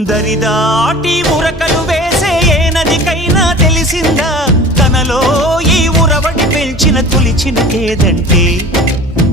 దరిదాటి ఉరకలు వేసే ఏ నదికైనా తెలిసిందా తనలో ఈ ఉరవడి పెంచిన తొలి చినుకేదంటే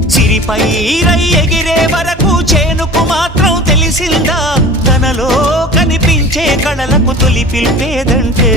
సిరిపై రై ఎగిరే వరకు చేనుకు మాత్రం తెలిసిందా తనలో కనిపించే కళలకు తొలి పిలిపేదంటే